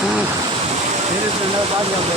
தெரிவிச்சு பாதுகாப்பு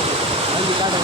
வந்து காட்ட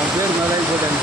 உன் பேர் மறாய் போட்டேன்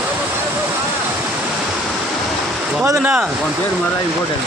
போதுண்ணா. உன் பேர் மறாய் போட்டேன்.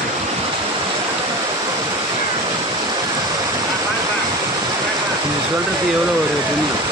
நீ சொல்கிறது எவ்வளோ ஒரு புண்ணியம்.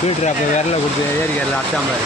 பீட்ரு அப்போ விரல கொடுத்து ஏரிக்கையில் அட்டாமல்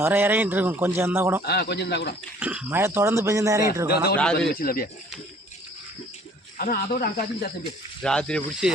நிறைய இறங்கிட்டு இருக்கும். கொஞ்சம் இருந்தால் கூட மழை தொடர்ந்து பெஞ்சு இறங்கிட்டு இருக்கும். ராத்திரி பிடிச்சி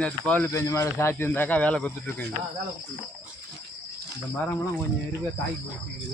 நேற்று பவுல் பெஞ்ச மாதிரி சாத்தி இருந்தாக்கா வேலை கொடுத்துட்டு இருக்கேன். இந்த மரம்லாம் கொஞ்சம் இருக்க தாய்க்கு வச்சுக்குது.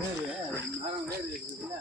வேறு மரம் வேறு இருக்குதுல்ல.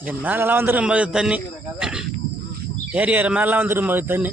இது மேலெல்லாம் வந்துடும் தண்ணி. ஏரியார் மேலாம் வந்துடும் தண்ணி.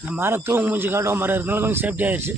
இந்த மரம் தூங்கு மூஞ்சி காட்டுவோம் மரம் இருந்தாலும் கொஞ்சம் சேஃப்டி ஆகிடுச்சு.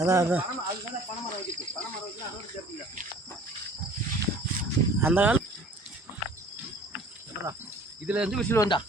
அதான் அந்த காலம் இதுல இருந்து விசில் வந்தா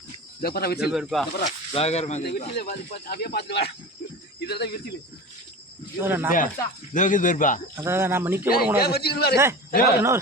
அதான் நம்ம நிற்க கூட கூடாது.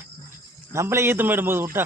நம்மளே ஈத்து போயிடும் போது விட்டா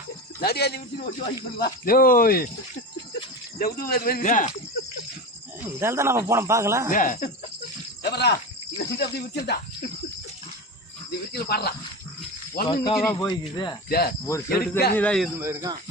இதால் தான் நம்ம போனோம் பார்க்கலாம்.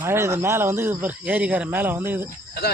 மழை இது மேலே வந்து இது ஏரிக்கார மேலே வந்து இது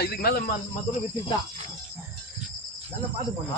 இதுக்கு மேல வித்துட்டா நல்லா பார்த்து பண்ணு.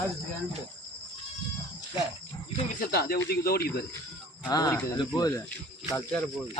இது வித்துட்டான் ஓடிக்குது.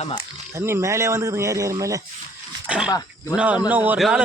ஆமா தண்ணி மேலே வந்துக்குது. ஏரியார் மேலே இன்னும் ஒரு நாள்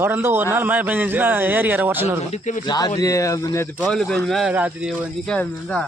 தொடர்ந்து ஒரு நாள் மழை பெஞ்சிச்சுன்னா ஏரியாரை உடச்சுன்னு இருக்கும். ராத்திரி நேற்று பவுல் பெஞ்ச மேலே ராத்திரி நிற்காதுந்தா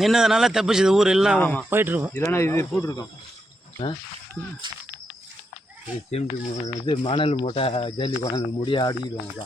நின்னதுனால தப்பிச்சுது. ஊர் எல்லாம் போயிட்டு இருக்கும். இல்லைன்னா இது போட்டிருக்கோம். சிமெண்ட் இது மணல் மூட்டை ஜல்லி கொண்டாந்து முடிய ஆடிக்கிடுவாங்க.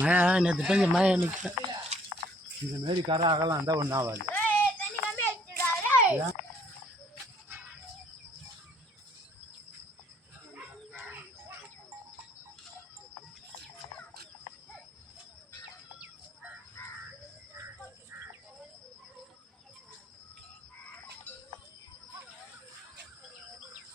மழை நேற்று பெஞ்ச மழை நிற்க இந்த மாரி கரை ஆகலாம் இருந்தால் ஒன்றும் ஆகாது.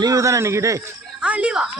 லீவு தானே இன்னைக்கு? டே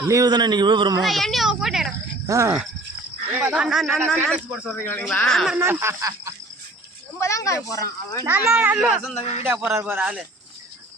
லீவு தானே இன்னைக்கு விழுப்புரம்?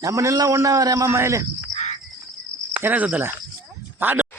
நம்ம நில்லாம் ஒன்றா வரேம்மா மயில என்ன சுத்தல பாட்டு